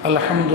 الحمد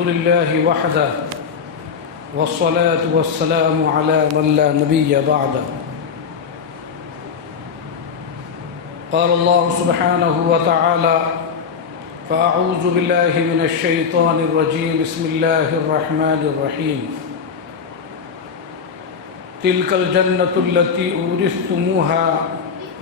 لله وحده والصلاة والسلام على من لا نبي بعده. قال الله سبحانه وتعالى: فأعوذ بالله من الشيطان الرجيم. بسم الله الرحمن الرحيم. تلك الجنة التي أورثتموها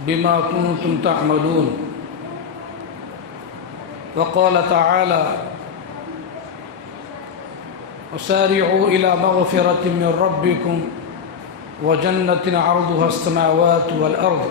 بما كنتم تعملون. وقال تعالى: وسارعوا إلى مغفرة من ربكم وجنة عرضها السماوات والأرض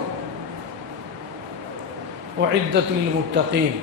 أعدت للمتقين.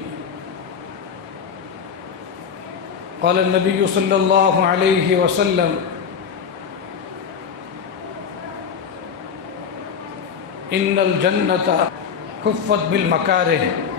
قال النبي صلى الله عليه وسلم: إن الجنة حفت بالمكاره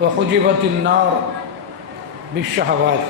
وحجبت النار بالشهوات.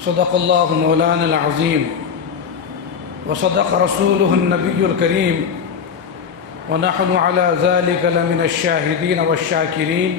صدق الله مولانا العظيم وصدق رسوله النبي الكريم ونحن على ذلك لمن الشاهدين والشاكرين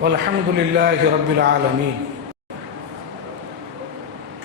والحمد لله رب العالمین.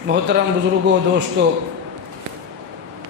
محترم بزرگوں، دوستو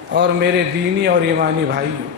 اور میرے دینی اور ایمانی بھائیوں،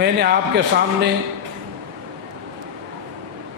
میں نے آپ کے سامنے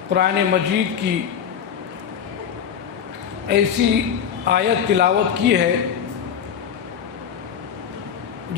قرآن مجید کی ایسی آیت تلاوت کی ہے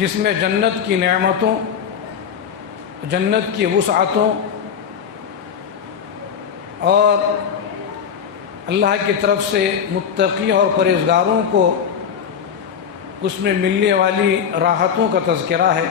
جس میں جنت کی نعمتوں، جنت کی وسعتوں اور اللہ کی طرف سے متقیوں اور پرہیزگاروں کو اس میں ملنے والی راحتوں کا تذکرہ ہے.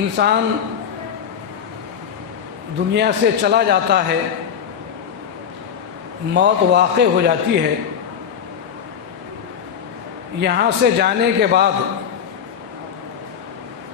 انسان دنیا سے چلا جاتا ہے، موت واقع ہو جاتی ہے. یہاں سے جانے کے بعد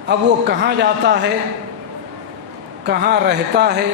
اب وہ کہاں جاتا ہے، کہاں رہتا ہے،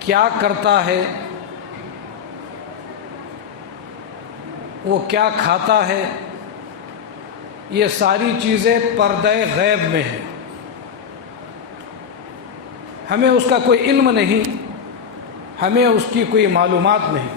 کیا کرتا ہے، وہ کیا کھاتا ہے، یہ ساری چیزیں پردہ غیب میں ہیں. ہمیں اس کا کوئی علم نہیں، ہمیں اس کی کوئی معلومات نہیں.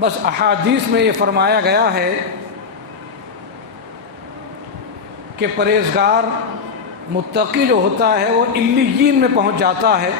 بس احادیث میں یہ فرمایا گیا ہے کہ پرہیزگار متقی جو ہوتا ہے وہ علیین میں پہنچ جاتا ہے،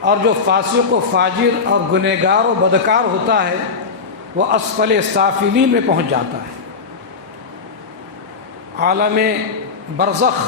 اور جو فاسق و فاجر اور گنہگار و بدکار ہوتا ہے وہ اسفل سافلین میں پہنچ جاتا ہے. عالم برزخ،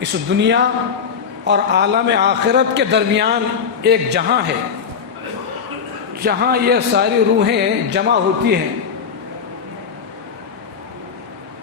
اس دنیا اور عالم آخرت کے درمیان ایک جہاں ہے جہاں یہ ساری روحیں جمع ہوتی ہیں.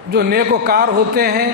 جو نیک وکار ہوتے ہیں،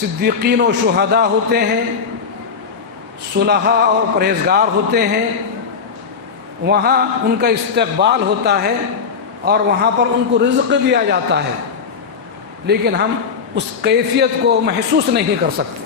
صدیقین و شہداء ہوتے ہیں، صلحاء اور پرہیزگار ہوتے ہیں، وہاں ان کا استقبال ہوتا ہے اور وہاں پر ان کو رزق دیا جاتا ہے، لیکن ہم اس کیفیت کو محسوس نہیں کر سکتے.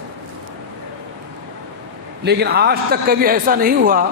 لیکن آج تک کبھی ایسا نہیں ہوا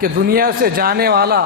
کہ دنیا سے جانے والا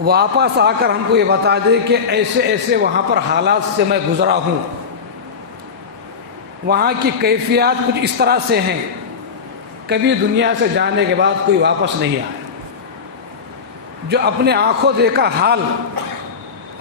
واپس آ کر ہم کو یہ بتا دے کہ ایسے ایسے وہاں پر حالات سے میں گزرا ہوں، وہاں کی کیفیات کچھ اس طرح سے ہیں. کبھی دنیا سے جانے کے بعد کوئی واپس نہیں آیا جو اپنے آنکھوں دیکھا حال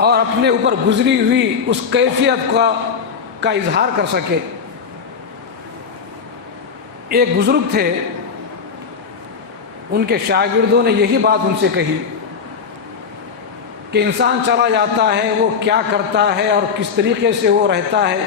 اور اپنے اوپر گزری ہوئی اس کیفیت کا اظہار کر سکے. ایک بزرگ تھے، ان کے شاگردوں نے یہی بات ان سے کہی کہ انسان چلا جاتا ہے، وہ کیا کرتا ہے اور کس طریقے سے وہ رہتا ہے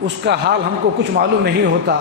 اس کا حال ہم کو کچھ معلوم نہیں ہوتا.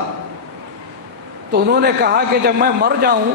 تو انہوں نے کہا کہ جب میں مر جاؤں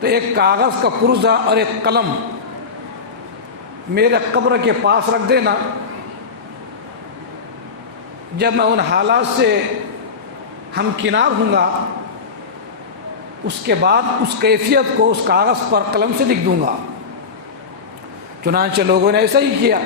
تو ایک کاغذ کا پرزہ اور ایک قلم میرے قبر کے پاس رکھ دینا. جب میں ان حالات سے ہمکنار ہوں گا اس کے بعد اس کیفیت کو اس کاغذ پر قلم سے لکھ دوں گا. چنانچہ لوگوں نے ایسا ہی کیا.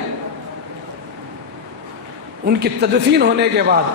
ان کی تدفین ہونے کے بعد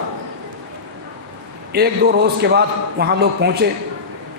ایک دو روز کے بعد وہاں لوگ پہنچے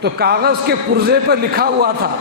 تو کاغذ کے پرزے پر لکھا ہوا تھا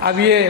اب یہ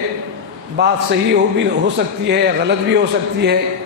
بات صحیح بھی ہو سکتی ہے، غلط بھی ہو سکتی ہے۔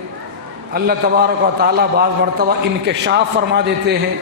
اللہ تبارک و تعالیٰ بعض مرتبہ انکشاف فرما دیتے ہیں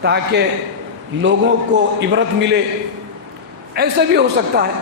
تاکہ لوگوں کو عبرت ملے، ایسا بھی ہو سکتا ہے۔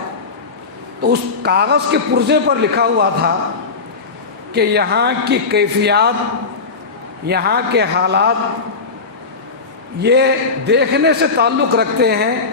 تو اس کاغذ کے پرزے پر لکھا ہوا تھا کہ یہاں کی کیفیات، یہاں کے حالات یہ دیکھنے سے تعلق رکھتے ہیں،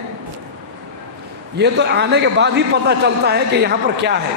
یہ تو آنے کے بعد ہی پتہ چلتا ہے کہ یہاں پر کیا ہے،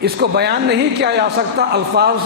اس کو بیان نہیں کیا جا سکتا، الفاظ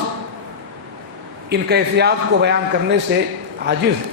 ان کیفیات کو بیان کرنے سے عاجز ہے۔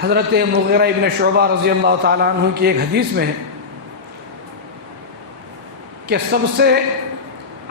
حضرت مغیرہ ابن شعبہ رضی اللہ تعالیٰ عنہ کی ایک حدیث میں ہے کہ سب سے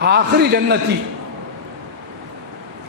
آخری جنتی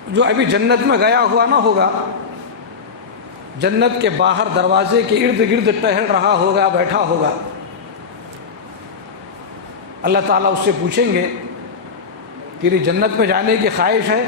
جو ابھی جنت میں گیا ہوا نہ ہوگا، جنت کے باہر دروازے کے ارد گرد ٹہل رہا ہوگا، بیٹھا ہوگا، اللہ تعالیٰ اس سے پوچھیں گے تیری جنت میں جانے کی خواہش ہے؟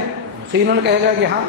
یقیناً کہے گا کہ ہاں۔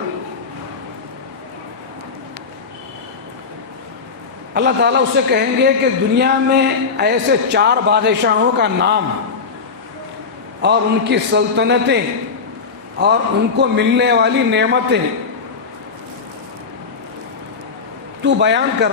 اللہ تعالیٰ اس سے کہیں گے کہ دنیا میں ایسے 4 بادشاہوں کا نام اور ان کی سلطنتیں اور ان کو ملنے والی نعمتیں تو بیان کر۔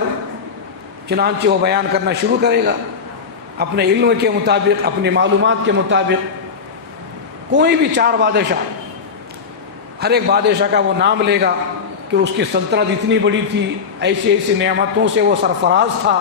چنانچہ وہ بیان کرنا شروع کرے گا اپنے علم کے مطابق، اپنی معلومات کے مطابق۔ کوئی بھی 4 بادشاہ، ہر ایک بادشاہ کا وہ نام لے گا کہ اس کی سلطنت اتنی بڑی تھی، ایسی ایسی نعمتوں سے وہ سرفراز تھا،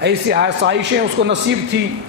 ایسی آسائشیں اس کو نصیب تھی۔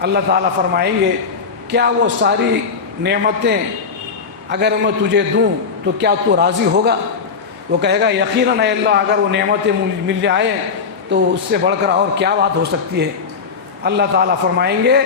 اللہ تعالیٰ فرمائیں گے کیا وہ ساری نعمتیں اگر میں تجھے دوں تو کیا تو راضی ہوگا؟ وہ کہے گا یقیناً اے اللہ، اگر وہ نعمتیں مل جائیں تو اس سے بڑھ کر اور کیا بات ہو سکتی ہے۔ اللہ تعالیٰ فرمائیں گے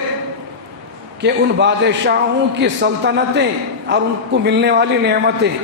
کہ ان بادشاہوں کی سلطنتیں اور ان کو ملنے والی نعمتیں،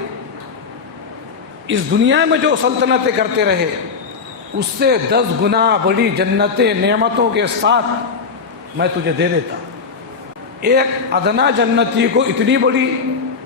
اس دنیا میں جو سلطنتیں کرتے رہے اس سے 10 گنا بڑی جنتیں نعمتوں کے ساتھ میں تجھے دے دیتا۔ ایک ادنا جنتی کو اتنی بڑی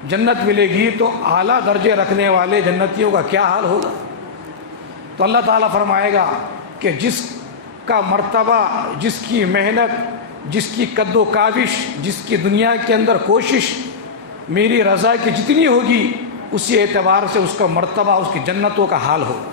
جنت ملے گی تو اعلیٰ درجے رکھنے والے جنتیوں کا کیا حال ہوگا؟ تو اللہ تعالیٰ فرمائے گا کہ جس کا مرتبہ، جس کی محنت، جس کی قد و کاوش، جس کی دنیا کے اندر کوشش میری رضا کی جتنی ہوگی، اسی اعتبار سے اس کا مرتبہ، اس کی جنتوں کا حال ہوگا۔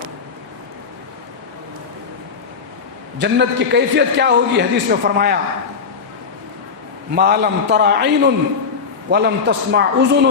جنت کی کیفیت کیا ہوگی؟ حدیث میں فرمایا ما لم تر عین ولم تسمع اذن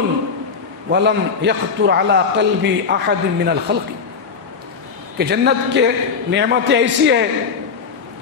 ولم یخطر علی قلب احد من الخلق، کہ جنت کے نعمتیں ایسی ہے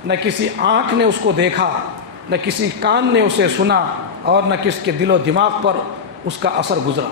نہ کسی آنکھ نے اس کو دیکھا، نہ کسی کان نے اسے سنا، اور نہ کس کے دل و دماغ پر اس کا اثر گزرا۔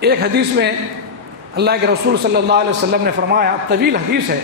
ایک حدیث میں اللہ کے رسول صلی اللہ علیہ وسلم نے فرمایا، طویل حدیث ہے،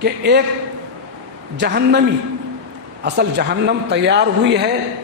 کہ ایک جہنمی، اصل جہنم تیار ہوئی ہے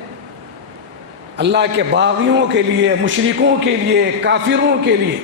اللہ کے باغیوں کے لیے، مشرکوں کے لیے، کافروں کے لیے،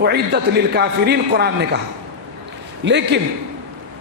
اعدت للکافرین قرآن نے کہا، لیکن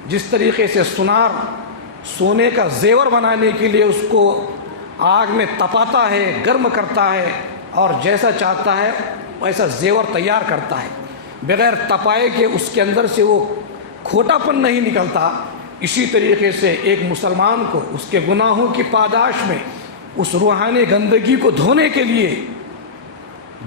جس طریقے سے سونار سونے کا زیور بنانے کے لیے اس کو آگ میں تپاتا ہے، گرم کرتا ہے، اور جیسا چاہتا ہے ویسا زیور تیار کرتا ہے، بغیر تپائے کے اس کے اندر سے وہ کھوٹا پن نہیں نکلتا، اسی طریقے سے ایک مسلمان کو اس کے گناہوں کی پاداش میں اس روحانی گندگی کو دھونے کے لیے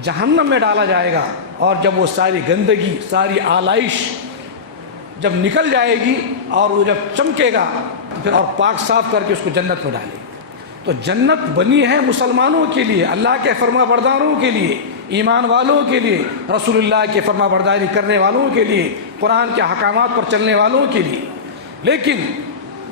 جہنم میں ڈالا جائے گا، اور جب وہ ساری گندگی، ساری آلائش جب نکل جائے گی اور وہ جب چمکے گا پھر اور پاک صاف کر کے اس کو جنت میں ڈالے گی۔ تو جنت بنی ہے مسلمانوں کے لیے، اللہ کے فرما برداروں کے لیے، ایمان والوں کے لیے، رسول اللہ کے فرما برداری کرنے والوں کے لیے، قرآن کے احکامات پر چلنے والوں کے لیے، لیکن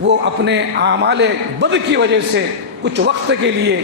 وہ اپنے اعمال بد کی وجہ سے کچھ وقت کے لیے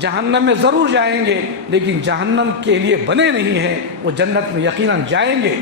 جہنم میں ضرور جائیں گے، لیکن جہنم کے لیے بنے نہیں ہیں، وہ جنت میں یقیناً جائیں گے۔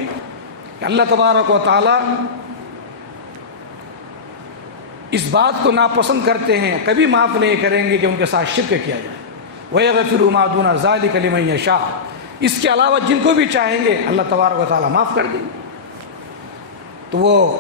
کہ اللہ تبارک و تعالیٰ اس بات کو ناپسند کرتے ہیں، کبھی معاف نہیں کریں گے کہ ان کے ساتھ شرک کیا جائے۔ وَيَغْفِرُ مَا دُونَ ذَلِكَ لِمَن يَشَاءُ، اس کے علاوہ جن کو بھی چاہیں گے اللہ تبارک و تعالیٰ معاف کر دیں گے۔ تو وہ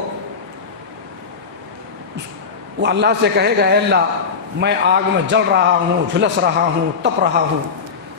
اللہ سے کہے گا، اے اللہ میں آگ میں جل رہا ہوں، جھلس رہا ہوں، تپ رہا ہوں،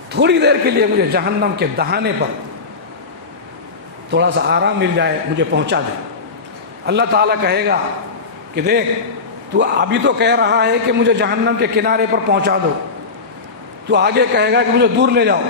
تھوڑی دیر کے لیے مجھے جہنم کے دہانے پر تھوڑا سا آرام مل جائے، مجھے پہنچا دیں۔ اللہ تعالیٰ کہے گا کہ دیکھ تو ابھی تو کہہ رہا ہے کہ مجھے جہنم کے کنارے پر پہنچا دو، تو آگے کہے گا کہ مجھے دور لے جاؤ،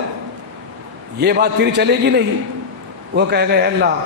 یہ بات پھر چلے گی نہیں۔ وہ کہے گا اے اللہ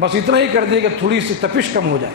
بس اتنا ہی کر دے کہ تھوڑی سی تپش کم ہو جائے،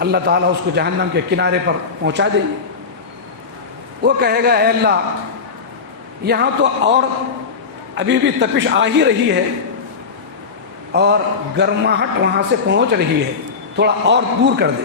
اللہ تعالیٰ اس کو جہنم کے کنارے پر پہنچا دیں گے۔ وہ کہے گا اے اللہ یہاں تو اور ابھی بھی تپش آ ہی رہی ہے اور گرماہٹ وہاں سے پہنچ رہی ہے، تھوڑا اور دور کر دے۔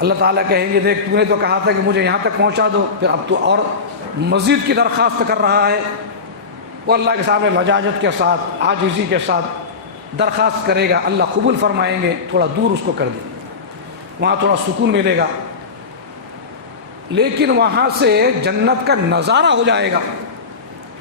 اللہ تعالیٰ کہیں گے دیکھ تو نے تو کہا تھا کہ مجھے یہاں تک پہنچا دو، پھر اب تو اور مزید کی درخواست کر رہا ہے۔ وہ اللہ کے سامنے لجاجت کے ساتھ، عاجزی کے ساتھ درخواست کرے گا، اللہ قبول فرمائیں گے، تھوڑا دور اس کو کر دیں، وہاں تھوڑا سکون ملے گا۔ لیکن وہاں سے جنت کا نظارہ ہو جائے گا،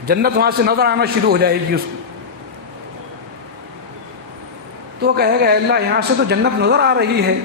جنت وہاں سے نظر آنا شروع ہو جائے گی اس کو۔ تو وہ کہے گا اے اللہ یہاں سے تو جنت نظر آ رہی ہے،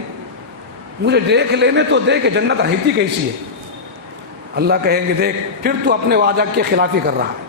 مجھے دیکھ لینے تو دے کہ جنت رہتی کیسی ہے۔ اللہ کہیں گے دیکھ پھر تو اپنے وعدہ کے خلافی کر رہا ہے،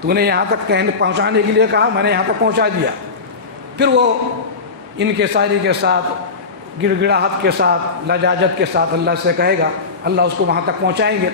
تو نے یہاں تک پہنچانے کے لیے کہا، میں نے یہاں تک پہنچا دیا۔ پھر وہ انکساری کے ساتھ، گڑ گڑاہٹ کے ساتھ، لجاجت کے ساتھ اللہ سے کہے گا، اللہ اس کو وہاں تک پہنچائیں گے۔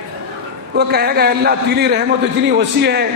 وہ کہے گا اللہ تیری رحمت اتنی وسیع ہے،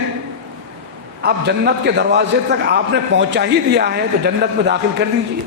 اب جنت کے دروازے تک آپ نے پہنچا ہی دیا ہے تو جنت میں داخل کر دیجیے۔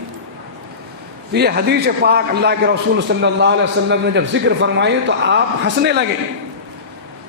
تو یہ حدیث پاک اللہ کے رسول صلی اللہ علیہ وسلم نے جب ذکر فرمائی تو آپ ہنسنے لگے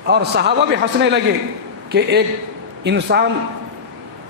اور صحابہ بھی ہنسنے لگے کہ ایک انسان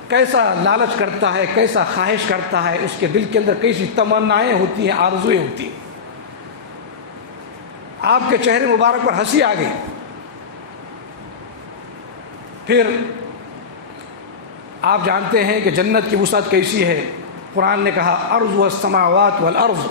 کیسا لالچ کرتا ہے، کیسا خواہش کرتا ہے، اس کے دل کے اندر کیسی تمنائیں ہوتی ہیں، آرزویں ہوتی ہیں۔ آپ کے چہرے مبارک پر ہنسی آ گئی۔ پھر آپ جانتے ہیں کہ جنت کی وسعت کیسی ہے۔ قرآن نے کہا ارض السماوات والارض،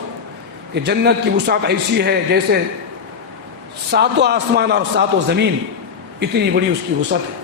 کہ جنت کی وسعت ایسی ہے جیسے ساتوں آسمان اور ساتوں زمین، اتنی بڑی اس کی وسعت ہے۔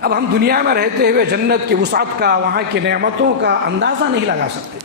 اب ہم دنیا میں رہتے ہوئے جنت کی وسعت کا، وہاں کی نعمتوں کا اندازہ نہیں لگا سکتے۔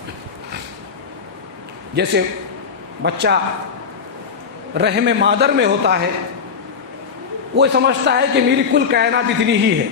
جیسے بچہ رحم مادر میں ہوتا ہے، وہ سمجھتا ہے کہ میری کل کائنات اتنی ہی ہے،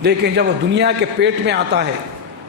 لیکن جب وہ دنیا کے پیٹ میں آتا ہے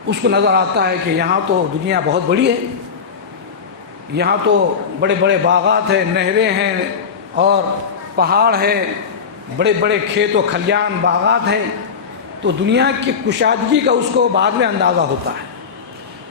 اس کو نظر آتا ہے کہ یہاں تو دنیا بہت بڑی ہے، یہاں تو بڑے بڑے باغات ہیں، نہریں ہیں اور پہاڑ ہیں، بڑے بڑے کھیت و کھلیان باغات ہیں، تو دنیا کی کشادگی کا اس کو بعد میں اندازہ ہوتا ہے۔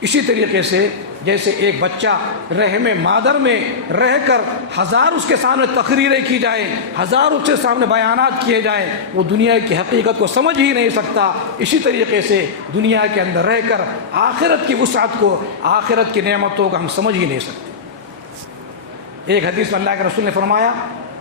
اسی طریقے سے جیسے ایک بچہ رحم مادر میں رہ کر ہزار اس کے سامنے تقریریں کی جائیں، ہزار اس کے سامنے بیانات کیے جائیں، وہ دنیا کی حقیقت کو سمجھ ہی نہیں سکتا۔ اسی طریقے سے دنیا کے اندر رہ کر آخرت کی وسعت کو، آخرت کی نعمتوں کو ہم سمجھ ہی نہیں سکتے۔ ایک حدیث میں اللہ کے رسول نے فرمایا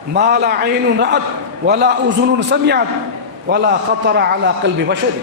ما لا عین رأت ولا اذن سمعت ولا خطر علی قلب بشر،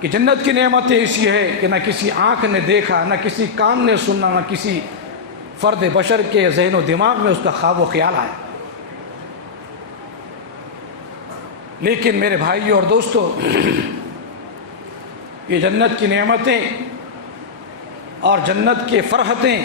کہ جنت کی نعمت ایسی ہے کہ نہ کسی آنکھ نے دیکھا، نہ کسی کان نے سنا، نہ کسی فرد بشر کے ذہن و دماغ میں اس کا خواب و خیال آیا۔ لیکن میرے بھائیوں اور دوستو، یہ جنت کی نعمتیں اور جنت کے فرحتیں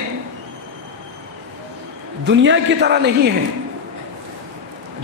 دنیا کی طرح نہیں ہیں۔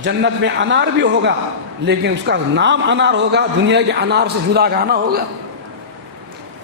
جنت میں انار بھی ہوگا لیکن اس کا نام انار ہوگا، دنیا کے انار سے جدا گانا ہوگا۔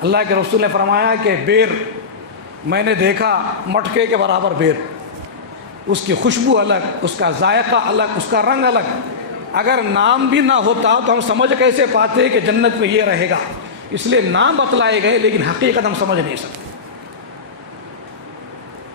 اللہ کے رسول نے فرمایا کہ بیر میں نے دیکھا مٹکے کے برابر بیر، اس کی خوشبو الگ، اس کا ذائقہ الگ، اس کا رنگ الگ۔ اگر نام بھی نہ ہوتا تو ہم سمجھ کیسے پاتے کہ جنت میں یہ رہے گا؟ اس لیے نام بتلائے گئے لیکن حقیقت ہم سمجھ نہیں سکتے۔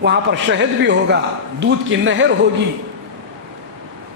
وہاں پر شہد بھی ہوگا، دودھ کی نہر ہوگی،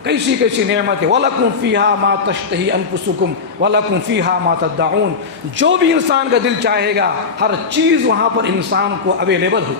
کیسی کیسی نعمت ہے۔ وَلَكُمْ فِيهَا مَا تَشْتَهِي أَنفُسُكُمْ وَلَكُمْ فِيهَا مَا تَدَّعُونَ، جو بھی انسان کا دل چاہے گا ہر چیز وہاں پر انسان کو اویلیبل ہو۔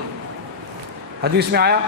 حدیث میں آیا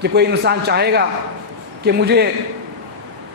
کہ کوئی انسان چاہے گا کہ مجھے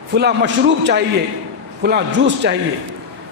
فلاں مشروب چاہیے، فلاں جوس چاہیے،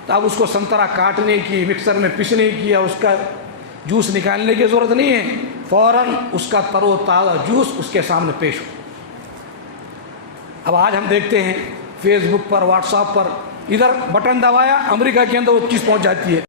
تو اب اس کو سنترا کاٹنے کی، مکسر میں پیسنے کی یا اس کا جوس نکالنے کی ضرورت نہیں ہے، فوراً اس کا تر و تازہ جوس اس کے سامنے پیش ہو۔ اب آج ہم دیکھتے ہیں فیس بک پر، واٹس ایپ پر، ادھر بٹن دبایا امریکہ کے اندر وہ چیز پہنچ جاتی ہے۔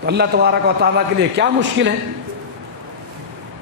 تو اللہ تبارک و تعالیٰ کے لیے کیا مشکل ہے؟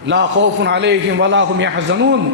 لا خوف علیہم ولا هم یحزنون،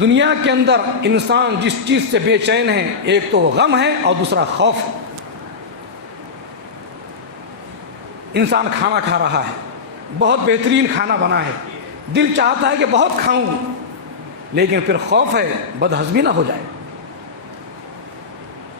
دنیا کے اندر انسان جس چیز سے بے چین ہے، ایک تو غم ہے اور دوسرا خوف۔ انسان کھانا کھا رہا ہے، بہت بہترین کھانا بنا ہے، دل چاہتا ہے کہ بہت کھاؤں، لیکن پھر خوف ہے بد ہضمی نہ ہو جائے۔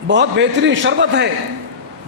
بہت بہترین شربت ہے،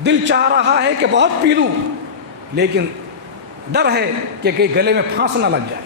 دل چاہ رہا ہے کہ بہت پی لوں، لیکن ڈر ہے کہ کہیں گلے میں پھانس نہ لگ جائے۔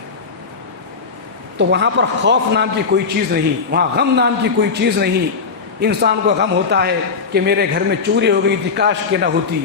تو وہاں پر خوف نام کی کوئی چیز نہیں، وہاں غم نام کی کوئی چیز نہیں۔ انسان کو غم ہوتا ہے کہ میرے گھر میں چوری ہو گئی تھی، کاش کہ نہ ہوتی،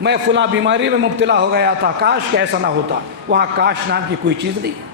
میں فلاں بیماری میں مبتلا ہو گیا تھا، کاش کہ ایسا نہ ہوتا۔ وہاں کاش نام کی کوئی چیز نہیں،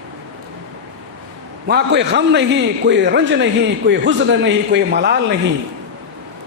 وہاں کوئی غم نہیں، کوئی رنج نہیں، کوئی حزن نہیں، کوئی ملال نہیں،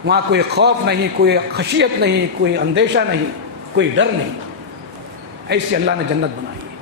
وہاں کوئی خوف نہیں، کوئی خشیت نہیں، کوئی اندیشہ نہیں، کوئی ڈر نہیں۔ ایسی اللہ نے جنت بنائی ہے۔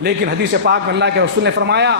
لیکن حدیث پاک میں اللہ کے رسول نے فرمایا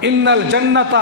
ان الجنت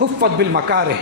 حفت بالمکارہ،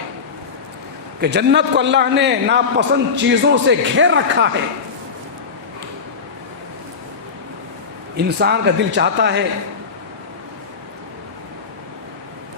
کہ جنت کو اللہ نے ناپسند چیزوں سے گھیر رکھا ہے۔ انسان کا دل چاہتا ہے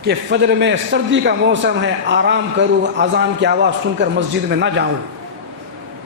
کہ فجر میں سردی کا موسم ہے، آرام کروں، اذان کی آواز سن کر مسجد میں نہ جاؤں،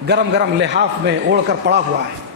گرم گرم لحاف میں اوڑھ کر پڑا ہوا ہے،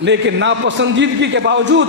لیکن ناپسندیدگی کے باوجود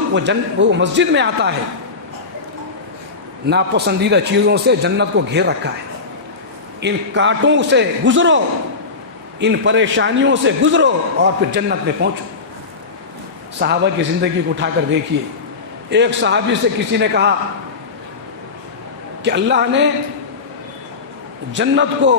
وہ مسجد میں آتا ہے۔ ناپسندیدہ چیزوں سے جنت کو گھیر رکھا ہے۔ ان کانٹوں سے گزرو، ان پریشانیوں سے گزرو اور پھر جنت میں پہنچو۔ صحابہ کی زندگی کو اٹھا کر دیکھیے۔ ایک صحابی سے کسی نے کہا کہ اللہ نے جنت کو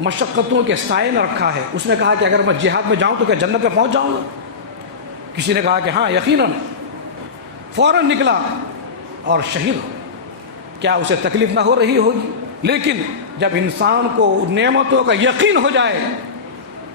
مشقتوں کے سائے میں رکھا ہے۔ اس نے کہا کہ اگر میں جہاد میں جاؤں تو کیا جنت میں پہنچ جاؤں گا؟ کسی نے کہا کہ ہاں یقیناً۔ فوراً نکلا اور شہید ہو۔ کیا اسے تکلیف نہ ہو رہی ہوگی؟ لیکن جب انسان کو نعمتوں کا یقین ہو جائے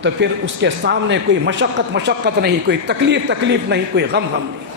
تو پھر اس کے سامنے کوئی مشقت نہیں، کوئی تکلیف نہیں، کوئی غم نہیں۔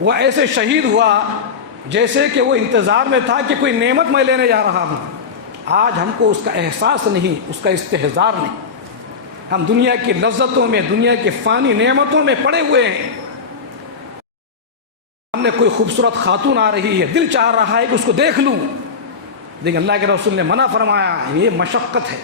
وہ ایسے شہید ہوا جیسے کہ وہ انتظار میں تھا کہ کوئی نعمت میں لینے جا رہا ہوں۔ آج ہم کو اس کا احساس نہیں، اس کا استحضار نہیں۔ ہم دنیا کی لذتوں میں، دنیا کی فانی نعمتوں میں پڑے ہوئے ہیں۔ ہم نے کوئی خوبصورت خاتون آ رہی ہے، دل چاہ رہا ہے کہ اس کو دیکھ لوں، لیکن اللہ کے رسول نے منع فرمایا، یہ مشقت ہے۔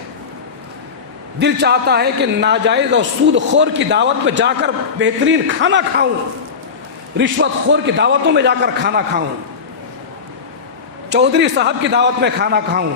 دل چاہتا ہے کہ ناجائز اور سود خور کی دعوت پہ جا کر بہترین کھانا کھاؤں، رشوت خور کی دعوتوں میں جا کر کھانا کھاؤں، چودھری صاحب کی دعوت میں کھانا کھاؤں،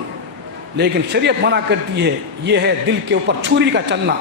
لیکن شریعت منع کرتی ہے۔ یہ ہے دل کے اوپر چھری کا چلنا۔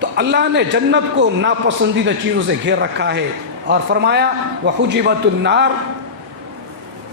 تو اللہ نے جنت کو ناپسندیدہ چیزوں سے گھیر رکھا ہے اور فرمایا وحجبت النار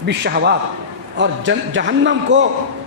بالشہوات، اور جہنم کو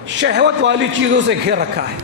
شہوت والی چیزوں سے گھیر رکھا ہے۔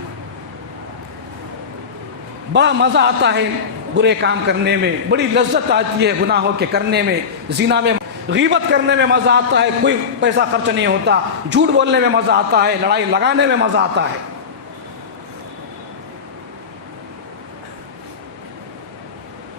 بڑا مزہ آتا ہے برے کام کرنے میں، بڑی لذت آتی ہے گناہوں کے کرنے میں، زنا میں، غیبت کرنے میں مزہ آتا ہے، کوئی پیسہ خرچ نہیں ہوتا، جھوٹ بولنے میں مزہ آتا ہے، لڑائی لگانے میں مزہ آتا ہے۔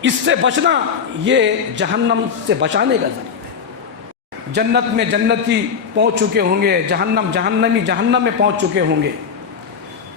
اس سے بچنا یہ جہنم سے بچانے کا ذریعہ ہے۔ جنت میں جنتی پہنچ چکے ہوں گے، جہنمی جہنم میں پہنچ چکے ہوں گے۔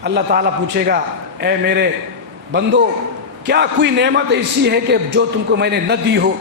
اللہ تعالیٰ پوچھے گا اے میرے بندو کیا کوئی نعمت ایسی ہے کہ جو تم کو میں نے نہ دی ہو؟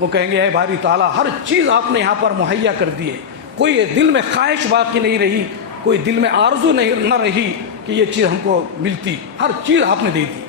وہ کہیں گے اے باری تعالیٰ ہر چیز آپ نے یہاں پر مہیا کر دی ہے، کوئی دل میں خواہش باقی نہیں رہی، کوئی دل میں آرزو نہ رہی کہ یہ چیز ہم کو ملتی، ہر چیز آپ نے دے دی۔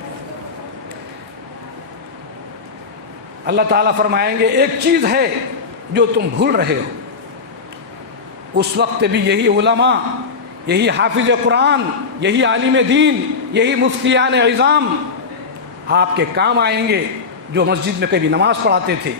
اللہ تعالیٰ فرمائیں گے ایک چیز ہے جو تم بھول رہے ہو۔ اس وقت بھی یہی علماء، یہی حافظ قرآن، یہی عالم دین، یہی مفتیان عظام آپ کے کام آئیں گے، جو مسجد میں کبھی نماز پڑھاتے تھے،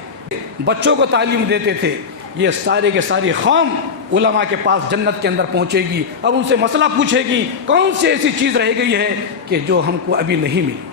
بچوں کو تعلیم دیتے تھے۔ یہ سارے کے ساری قوم علماء کے پاس جنت کے اندر پہنچے گی اور ان سے مسئلہ پوچھے گی کون سی ایسی چیز رہ گئی ہے کہ جو ہم کو ابھی نہیں ملی۔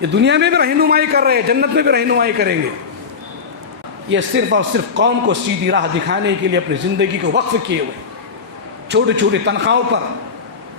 یہ دنیا میں بھی رہنمائی کر رہے ہیں، جنت میں بھی رہنمائی کریں گے۔ یہ صرف اور صرف قوم کو سیدھی راہ دکھانے کے لیے اپنی زندگی کو وقف کیے ہوئے، چھوٹی چھوٹی تنخواہوں پر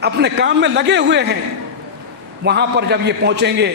اپنے کام میں لگے ہوئے ہیں۔ وہاں پر جب یہ پہنچیں گے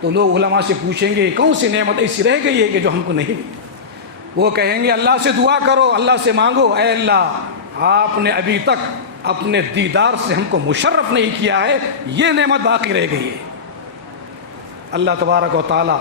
تو لوگ علماء سے پوچھیں گے کون سی نعمت ایسی رہ گئی ہے کہ جو ہم کو نہیں ملی؟ وہ کہیں گے اللہ سے دعا کرو، اللہ سے مانگو، اے اللہ آپ نے ابھی تک اپنے دیدار سے ہم کو مشرف نہیں کیا ہے، یہ نعمت باقی رہ گئی ہے۔ اللہ تبارک و تعالیٰ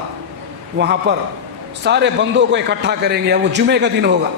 وہاں پر سارے بندوں کو اکٹھا کریں گے۔ وہ جمعے کا دن ہوگا،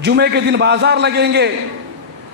جمعے کے دن بازار لگیں گے،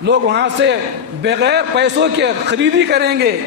لوگ وہاں سے بغیر پیسوں کے خریدی کریں گے،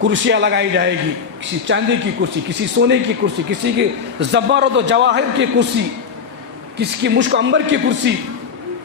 کرسیاں لگائی جائے گی، کسی چاندی کی کرسی، کسی سونے کی کرسی، کسی کی زبرجد و جواہر کی کرسی، کسی کی مشک عنبر کی کرسی،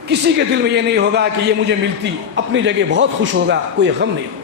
کسی کے دل میں یہ نہیں ہوگا کہ یہ مجھے ملتی، اپنی جگہ بہت خوش ہوگا، کوئی غم نہیں ہوگا۔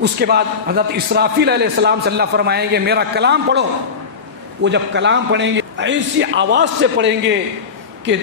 اس کے بعد حضرت اسرافیل علیہ السلام سے اللہ فرمائیں گے میرا کلام پڑھو۔ وہ جب کلام پڑھیں گے ایسی آواز سے پڑھیں گے کہ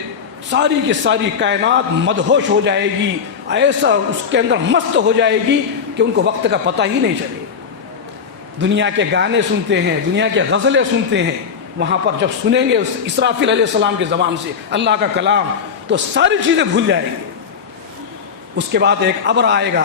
ساری کی ساری کائنات مدہوش ہو جائے گی، ایسا اس کے اندر مست ہو جائے گی کہ ان کو وقت کا پتہ ہی نہیں چلے۔ دنیا کے گانے سنتے ہیں، دنیا کے غزلیں سنتے ہیں، وہاں پر جب سنیں گے اسرافیل علیہ السلام کی زبان سے اللہ کا کلام تو ساری چیزیں بھول جائیں گے۔ اس کے بعد ایک ابر آئے گا،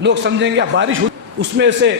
لوگ سمجھیں گے اب بارش ہو، اس میں سے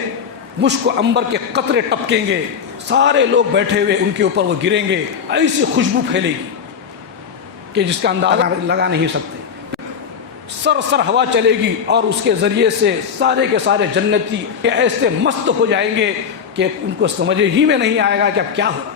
مشک و عنبر کے قطرے ٹپکیں گے، سارے لوگ بیٹھے ہوئے ان کے اوپر وہ گریں گے، ایسی خوشبو پھیلے گی کہ جس کا اندازہ لگا نہیں سکتے۔ سر ہوا چلے گی اور اس کے ذریعے سے سارے کے سارے جنتی ایسے مست ہو جائیں گے کہ ان کو سمجھ ہی میں نہیں آئے گا کہ اب کیا ہوگا۔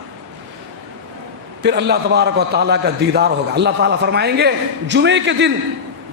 پھر اللہ تبارک و تعالیٰ کا دیدار ہوگا۔ اللہ تعالیٰ فرمائیں گے جمعے کے دن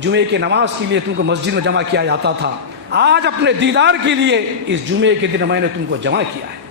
جمعے کی نماز کے لیے تم کو مسجد میں جمع کیا جاتا تھا، آج اپنے دیدار کے لیے اس جمعے کے دن میں نے تم کو جمع کیا ہے۔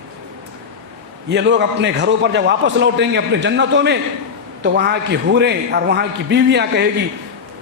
یہ لوگ اپنے گھروں پر جب واپس لوٹیں گے اپنے جنتوں میں تو وہاں کی حوریں اور وہاں کی بیویاں کہے گی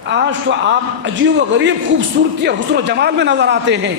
آج تو آپ عجیب و غریب خوبصورتی اور حسن و جمال میں نظر آتے ہیں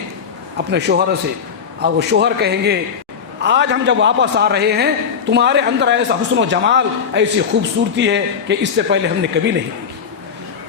اپنے شوہر سے، اور وہ شوہر کہیں گے آج ہم جب واپس آ رہے ہیں تمہارے اندر ایسا حسن و جمال، ایسی خوبصورتی ہے کہ اس سے پہلے ہم نے کبھی نہیں دیکھی۔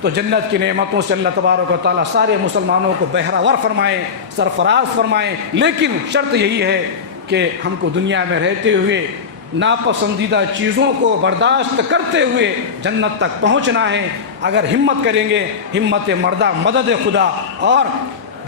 تو جنت کی نعمتوں سے اللہ تبارک و تعالیٰ سارے مسلمانوں کو بہراور فرمائیں، سرفراز فرمائیں، لیکن شرط یہی ہے کہ ہم کو دنیا میں رہتے ہوئے ناپسندیدہ چیزوں کو برداشت کرتے ہوئے جنت تک پہنچنا ہے۔ اگر ہمت کریں گے، ہمت مردہ مدد خدا، اور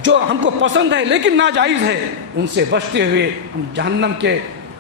جو ہم کو پسند ہے لیکن ناجائز ہے ان سے بچتے ہوئے ہم جہنم کے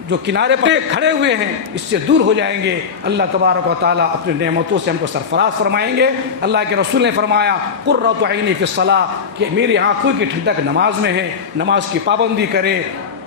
جو کنارے پر کھڑے ہوئے ہیں اس سے دور ہو جائیں گے۔ اللہ تبارک و تعالیٰ اپنی نعمتوں سے ہم کو سرفراز فرمائیں گے۔ اللہ کے رسول نے فرمایا قرۃ عینی فی الصلاۃ، کہ میری آنکھوں کی ٹھنڈک نماز میں ہے، نماز کی پابندی کرے،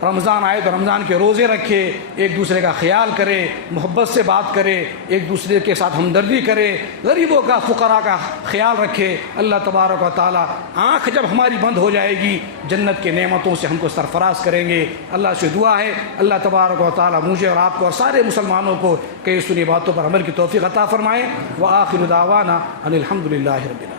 رمضان آئے تو رمضان کے روزے رکھے، ایک دوسرے کا خیال کرے، محبت سے بات کرے، ایک دوسرے کے ساتھ ہمدردی کرے، غریبوں کا فقراء کا خیال رکھے۔ اللہ تبارک و تعالیٰ آنکھ جب ہماری بند ہو جائے گی جنت کے نعمتوں سے ہم کو سرفراز کریں گے۔ اللہ سے دعا ہے اللہ تبارک و تعالیٰ مجھے اور آپ کو اور سارے مسلمانوں کو کئی سنی باتوں پر عمل کی توفیق عطا فرمائے۔ وآخر دعوانا ان الحمد للہ رب العالمین۔